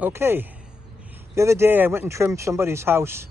Okay, the other day I went and trimmed somebody's house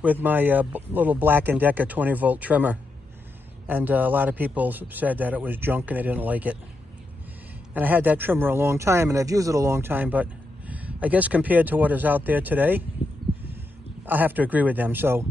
with my little Black & Decker 20-volt trimmer, and a lot of people said that it was junk and they didn't like it. And I had that trimmer a long time and I've used it a long time, but I guess compared to what is out there today, I'll have to agree with them. So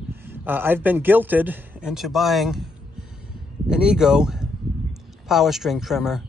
I've been guilted into buying an Ego power string trimmer,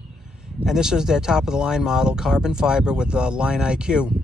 and this is their top of the line model, carbon fiber with line IQ.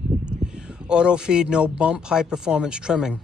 Auto feed, no bump, high performance trimming.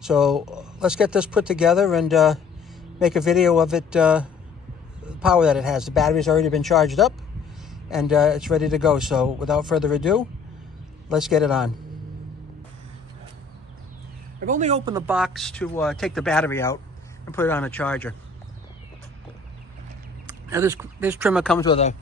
So let's get this put together and make a video of it, the power that it has. The battery's already been charged up and it's ready to go. So without further ado, let's get it on. I've only opened the box to take the battery out and put it on a charger. Now this trimmer comes with a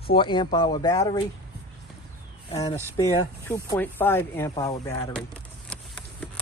4 amp hour battery and a spare 2.5 amp hour battery.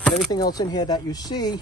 Everything else in here that you see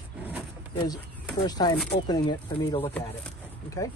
is first time opening it for me to look at it. Okay?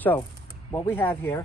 So what we have here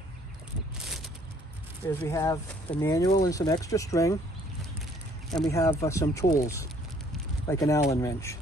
is we have the manual and some extra string, and we have some tools like an Allen wrench.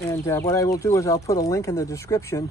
And what I will do is I'll put a link in the description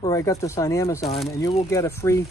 where I got this on Amazon, and you will get a free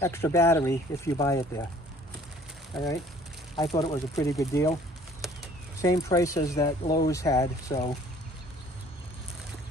extra battery if you buy it there. All right? I thought it was a pretty good deal. Same price as that Lowe's had, so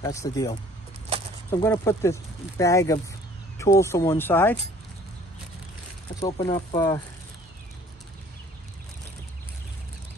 that's the deal. So I'm going to put this bag of tools from one side. Let's open up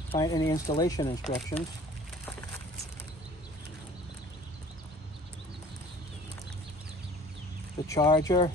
find any installation instructions. The charger,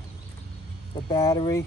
the battery,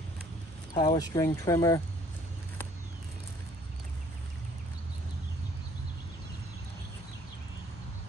power string trimmer,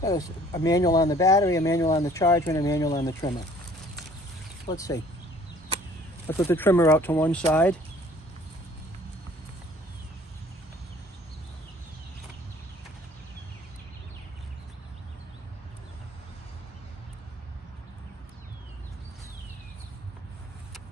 there's a manual on the battery, a manual on the charger, and a manual on the trimmer. Let's see. Let's put the trimmer out to one side.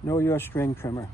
Know your string trimmer.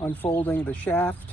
Unfolding the shaft.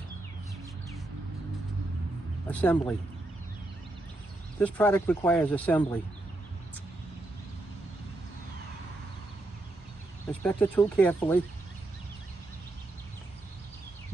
Assembly. This product requires assembly. Inspect the tool carefully.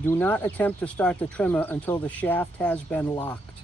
Do not attempt to start the trimmer until the shaft has been locked.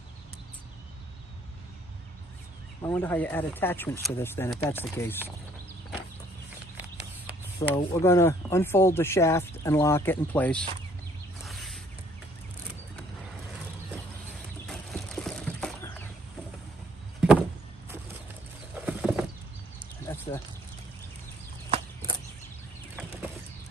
I wonder how you add attachments to this then, if that's the case. So we're going to unfold the shaft and lock it in place. That's the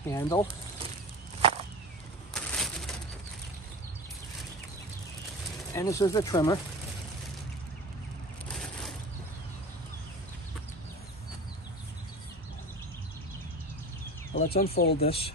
handle. And this is the trimmer. Well, let's unfold this.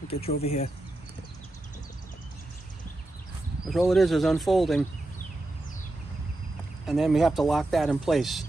I'll get you over here. Because all it is unfolding. And then we have to lock that in place.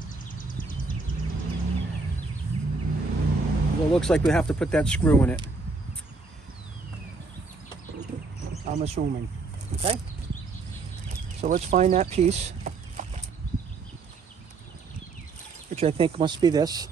It looks like we have to put that screw in it. I'm assuming. Okay? So let's find that piece, which I think must be this.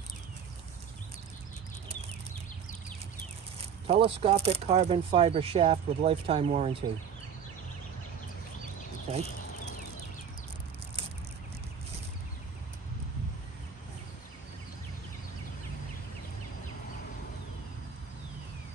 Telescopic carbon fiber shaft with lifetime warranty. Okay.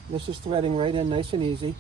This is threading right in nice and easy.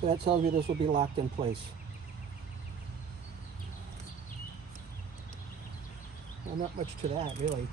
So that tells me this will be locked in place. Well, not much to that, really.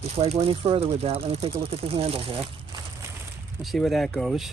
Before I go any further with that, let me take a look at the handle here and see where that goes.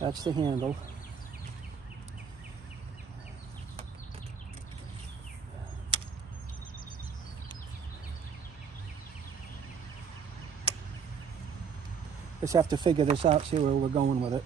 That's the handle. Just have to figure this out, see where we're going with it.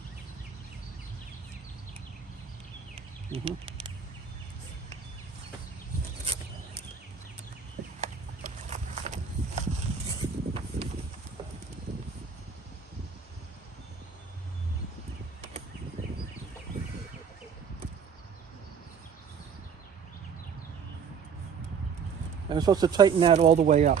And I'm supposed to tighten that all the way up.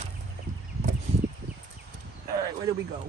All right, where do we go?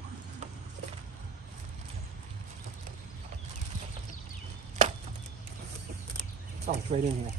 Oh, it's right in here.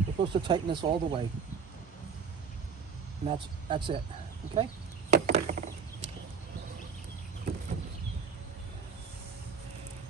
We're supposed to tighten this all the way. And that's it, okay?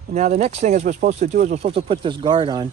And now the next thing is we're supposed to put this guard on.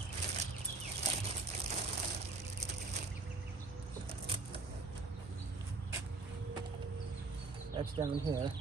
That's down here.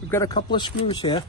We've got a couple of screws here.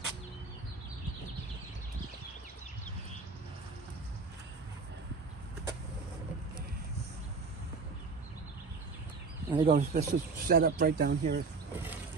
There you go. This is set up right down here.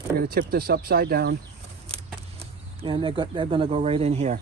We're going to tip this upside down, and they're going to go right in here.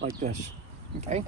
Like this, okay?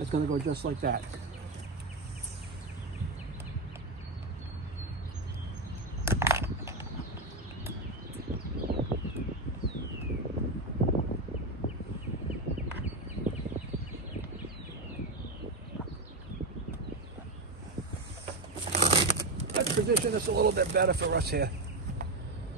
It's going to go just like that. Let's position this a little bit better for us here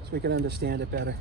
so we can understand it better.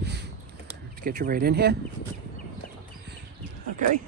Let's get you right in here. Okay.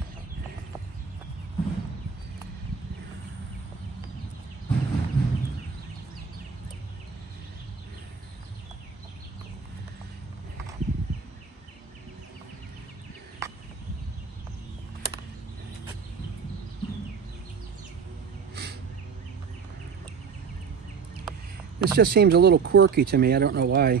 This just seems a little quirky to me. I don't know why.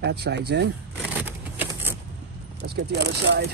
That side's in. Let's get the other side.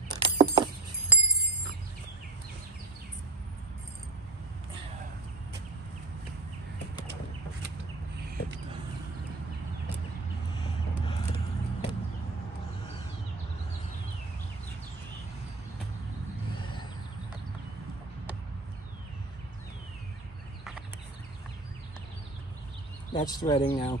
That's threading now.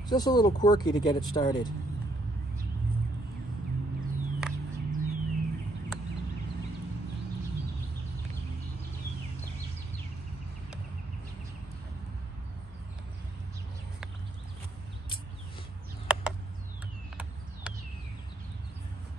It's just a little quirky to get it started.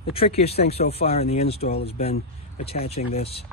The trickiest thing so far in the install has been attaching this,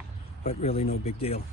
but really no big deal.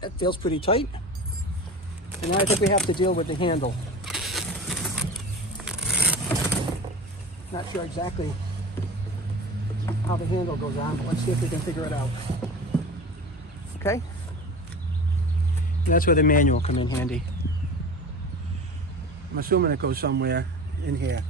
That feels pretty tight. And now I think we have to deal with the handle. Not sure exactly how the handle goes on, but let's see if we can figure it out. Okay? And that's where the manual come in handy. I'm assuming it goes somewhere in here.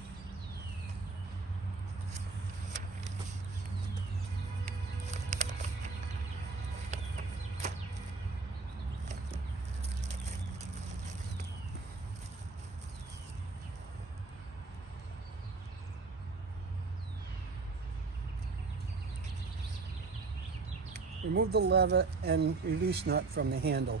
Remove the lever and release nut from the handle.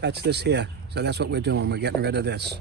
That's this here. So that's what we're doing. We're getting rid of this.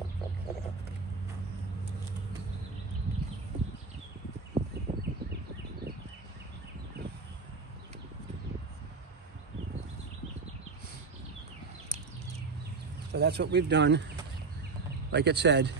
So that's what we've done. Like it said,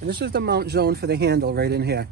and this is the mount zone for the handle right in here.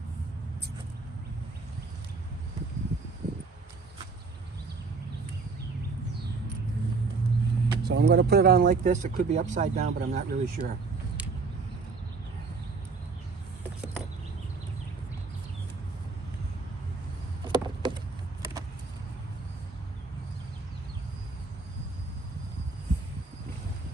So I'm going to put it on like this. It could be upside down, but I'm not really sure.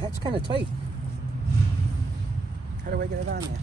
That's kind of tight. How do I get it on there?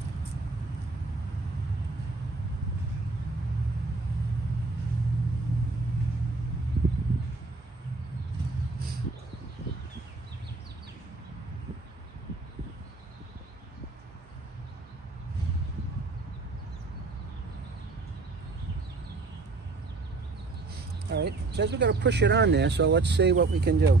All right, it says we're going to push it on there, so let's see what we can do.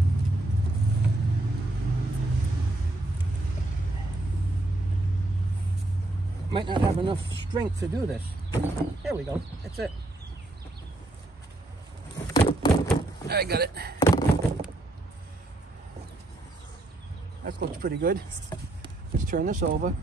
Might not have enough strength to do this. There we go. That's it. I got it. That looks pretty good. Let's turn this over.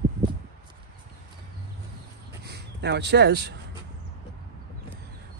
Now it says,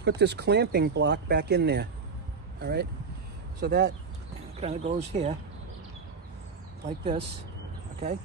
put this clamping block back in there. All right. So that kind of goes here, like this. Okay.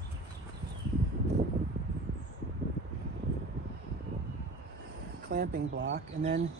Clamping block, and then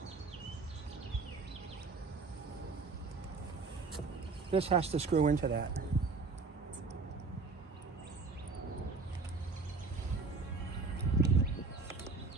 this has to screw into that.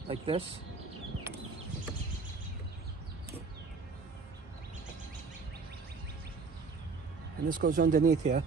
Like this. And this goes underneath here.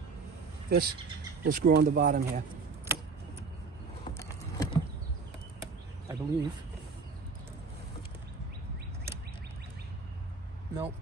This will screw on the bottom here. believe. Nope.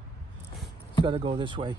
It's got to go this way.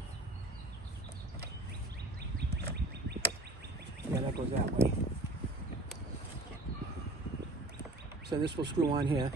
Yeah, that goes that way. So this will screw on here.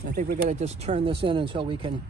I think we're going to just turn this in until we can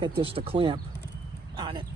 get this to clamp on it.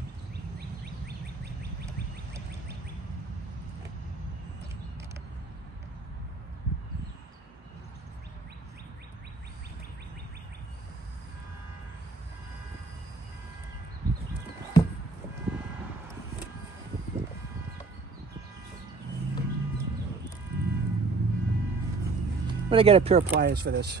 I'm going to get a pair of pliers for this.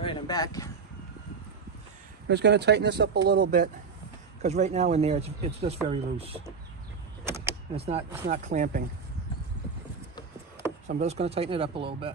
All right, I'm back. I'm just going to tighten this up a little bit because right now in there it's just very loose and it's not clamping. So I'm just going to tighten it up a little bit.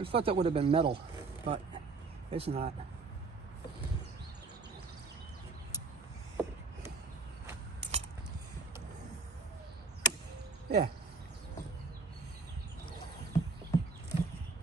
I thought that would have been metal, but it's not. Yeah.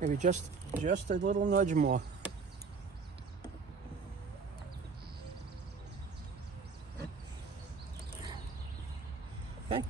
Maybe just a little nudge more. Okay.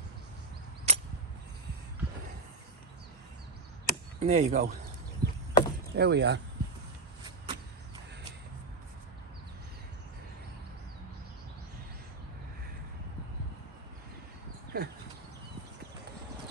And there you go. There we are.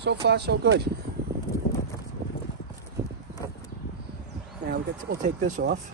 So far, so good. Now we'll take this off.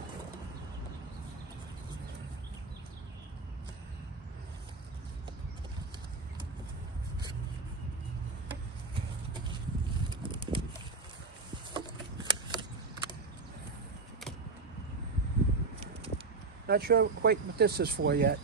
Not sure quite what this is for yet,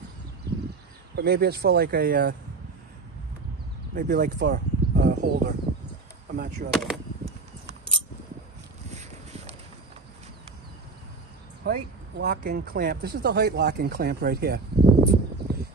but maybe it's for like a, maybe like for a holder. I'm not sure. Height, lock, and clamp. This is the height lock and clamp right here.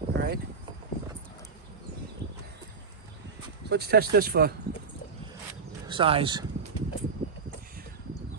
All right. Let's test this for size.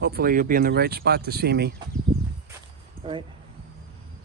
Hopefully you'll be in the right spot to see me. All right.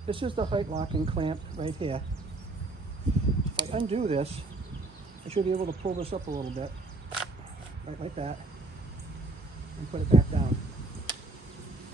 This is the height lock and clamp right here. If I undo this, I should be able to pull this up a little bit, right like that, and put it back down.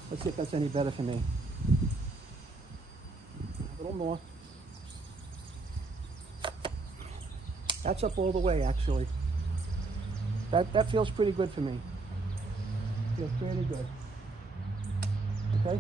Let's see if that's any better for me. A little more. That's up all the way, actually. That feels pretty good for me. Feels pretty good. Okay.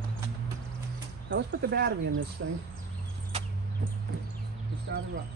Now let's put the battery in this thing and start her up.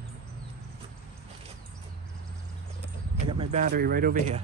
I got my battery right over here.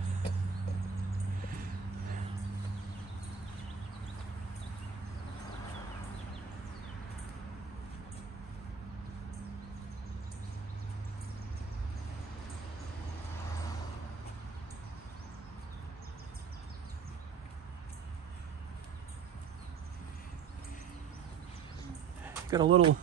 Got a little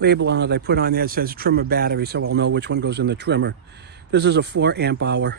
label on it I put on there that says trimmer battery, so I'll know which one goes in the trimmer. This is a 4 amp hour.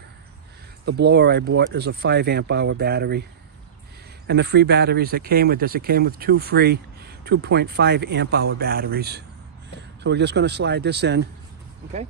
The blower I bought is a 5 amp hour battery. And the free batteries that came with this, it came with 2 free 2.5 amp hour batteries. So we're just going to slide this in Okay?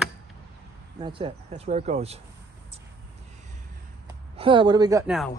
And that's it. That's where it goes. What do we got now?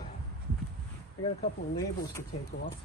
I got a couple of labels to take off.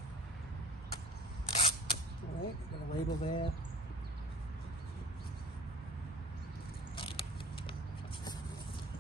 All right, got a label there.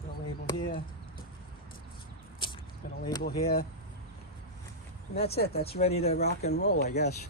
Got a label here. Got a label here. And that's it. That's ready to rock and roll, I guess.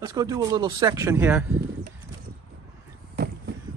Let's go do a little section here.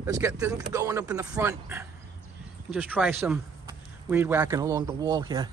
Let's get this going up in the front and just try some weed whacking along the wall here.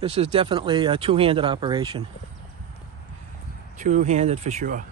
This is definitely a two-handed operation. Two-handed for sure.